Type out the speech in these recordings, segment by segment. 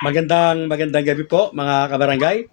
Magandang gabi po mga kabarangay.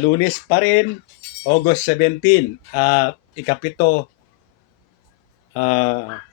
Lunes pa rin, August 17, ikapito ah,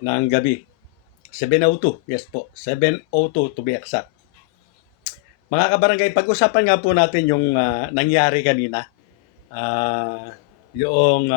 ng gabi. 7:02, yes po, 7:02 to be exact. Mga kabarangay, pag-usapan nga po natin yung nangyari kanina. Yung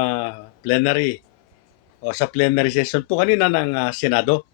plenary o sa plenary session po kanina ng Senado.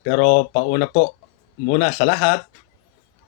Pero pauna po muna sa lahat,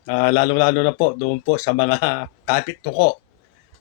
lalong-lalo na po doon po sa mga kapit tuko.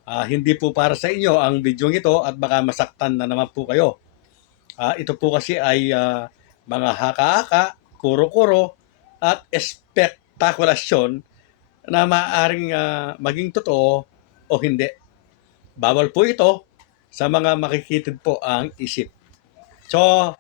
Hindi po para sa inyo ang video ito at baka masaktan na naman po kayo. Ito po kasi ay mga haka-haka, kuro-kuro at espektakulasyon na maaaring maging totoo o hindi. Bawal po ito sa mga makikitid po ang isip. So,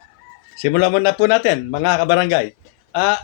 simulan muna po natin mga kabarangay.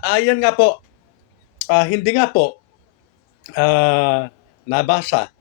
Ayan nga po, hindi nga po nabasa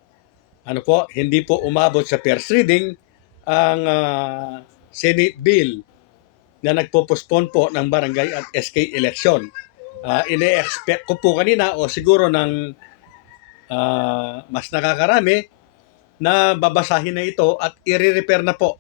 hindi po umabot sa first reading ang Senate bill na nagpo-postpone po ng barangay at SK election. Ine-expect ko po kanina o siguro ng mas nakakarami na babasahin na ito at i-repair na po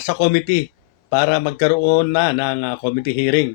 sa committee para magkaroon na ng committee hearing.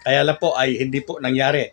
Kaya lang po ay hindi po nangyari.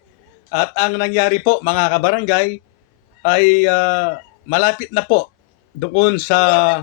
At ang nangyari po mga kabarangay ay malapit na po doon sa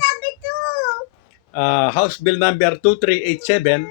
House Bill number 2387.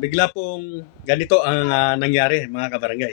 Bigla pong ganito ang nangyari mga kabarangay.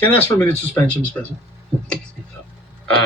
Can I ask for a minute suspension, Mr. President?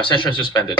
Session suspended.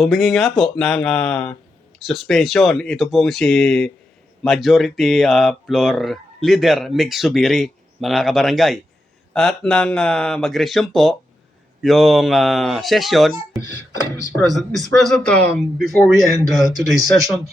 Humingi nga po ng suspension. Ito pong si Majority Floor Leader Mig Subiri, mga kabarangay. At nang mag-resume po yung session. Mr. President, before we end today's session,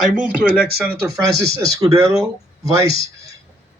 I move to elect Senator Francis Escudero, Vice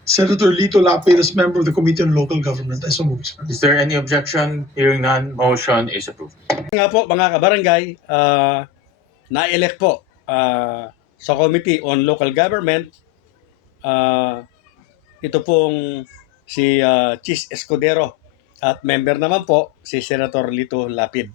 Senator Lito Lapid as member of the Committee on Local Government. I so move, Mr. President. Is there any objection? Hearing none, motion is approved. Nga po mga kabarangay, na-elect po sa Committee on Local Government. Ito pong si Chis Escudero at member naman po si Senator Lito Lapid.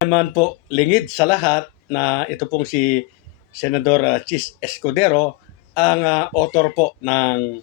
Naman po lingid sa lahat na ito pong si Senador Chis Escudero ang author po ng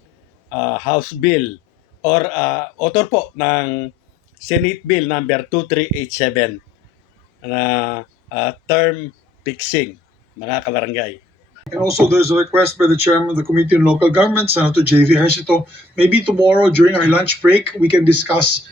House Bill or author po ng Senate Bill number 2387 na term fixing, mga kabarangay. And also, there's a request by the Chairman of the Committee on Local Government, Senator J.V. Hercito. Maybe tomorrow during our lunch break, we can discuss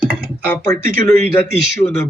particularly that issue, the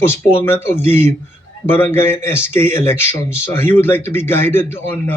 postponement of the barangay and SK elections. He would like to be guided on,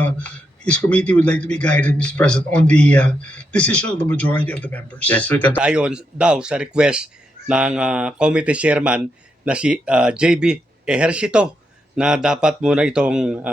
his committee would like to be guided, Mr. President, on the decision of the majority of the members. Yes, we can. Ayon daw sa request ng committee chairman na si J.B. Ejercito na dapat muna itong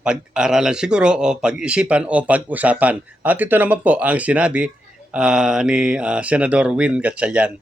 pag-aralan siguro o pag-isipan o pag-usapan. At ito naman po ang sinabi ni Senador Win Gatchalian.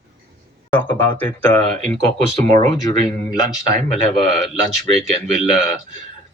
Talk about it in caucus tomorrow during lunchtime. We'll have a lunch break and we'll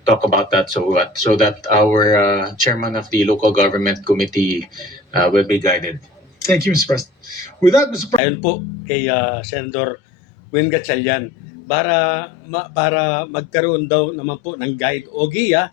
talk about that so that our chairman of the local government committee will be guided. Thank you, Mr. President. With that, Mr. President. Ayon po kay Senador Win Gatchalian para magkaroon daw naman po ng guide o giya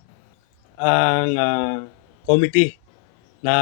ang committee na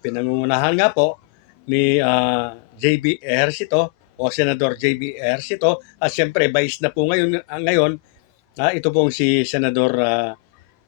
pinangungunahan nga po ni J.B. Ejercito o Senador J.B. Ejercito at siyempre vice na po ngayon ito pong si Senador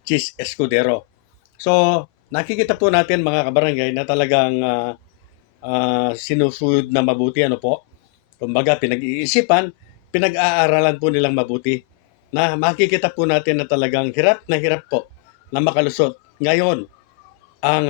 Chis Escudero. So nakikita po natin mga kabarangay na talagang sinusunod na mabuti kumbaga pinag-iisipan, pinag-aaralan po nilang mabuti na makikita po natin na talagang hirap po na makalusot ngayon ang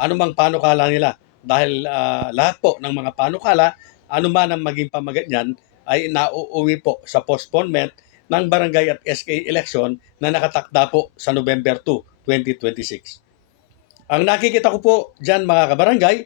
anumang panukala nila dahil lahat po ng mga panukala, anuman ang maging pamagat niyan ay nauuwi po sa postponement ng barangay at SK election na nakatakda po sa November 2, 2026. Ang nakikita ko po dyan mga kabarangay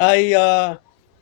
ay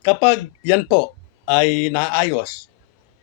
kapag yan po ay naayos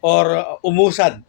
or umusad,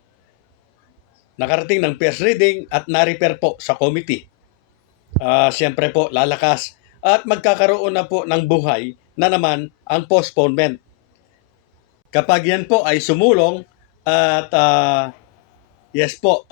nakarating ng first reading at na-repair po sa committee. Siyempre po lalakas at magkakaroon na po ng buhay na naman ang postponement. Kapag yan po ay sumulong at yes po,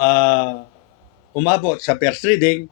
umabot sa first reading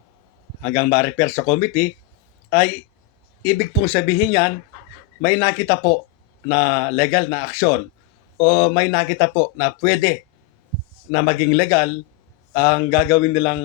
hanggang ma-refer sa committee, ay ibig pong sabihin yan, may nakita po na legal na aksyon o may nakita po na pwede na maging legal ang gagawin nilang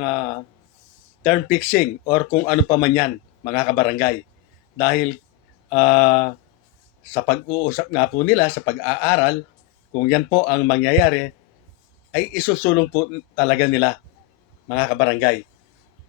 term fixing or kung ano pa man yan, mga kabarangay. Dahil sa pag-uusap nga po nila, sa pag-aaral, kung yan po ang mangyayari, ay isusulong po talaga nila, mga kabarangay.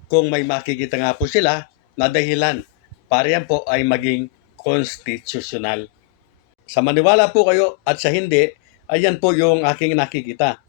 Kung may makikita nga po sila na dahilan para yan po ay maging constitutional. Sa maniwala po kayo at sa hindi, ayan po yung aking nakikita.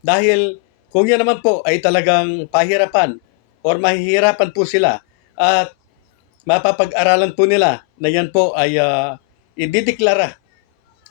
Dahil kung yan naman po ay talagang pahirapan or mahihirapan po sila at mapapag-aralan po nila na yan po ay idideklara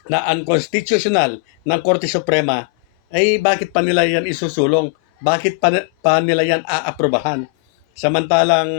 na unconstitutional ng Korte Suprema, ay bakit pa nila yan isusulong? Bakit pa nila yan aaprobahan? Samantalang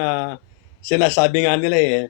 sinasabi nga nila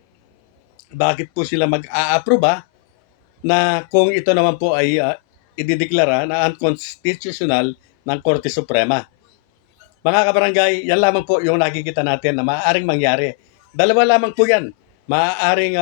bakit po sila mag-aaproba na kung ito naman po ay idideklara na unconstitutional ng Korte Suprema. Mga kabarangay, yan lamang po yung nakikita natin na maaaring mangyari. Dalawa lamang po yan. Maaaring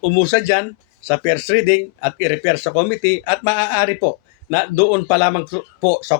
umusa dyan sa first reading at i-refer sa committee at maaari po na doon pa lamang po sa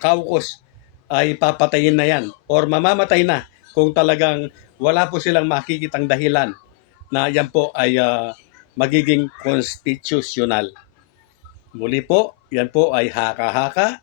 caucus ay papatayin na yan or mamamatay na kung talagang wala po silang makikitang dahilan na yan po ay magiging constitutional. Muli po, yan po ay haka-haka,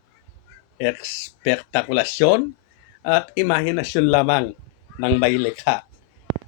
ekspektakulasyon at imahinasyon lamang ng may likha.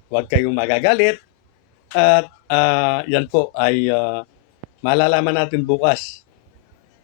Huwag kayong magagalit at yan po ay malalaman natin bukas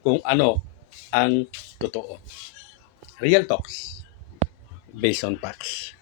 kung ano ang totoo. Real talks based on facts.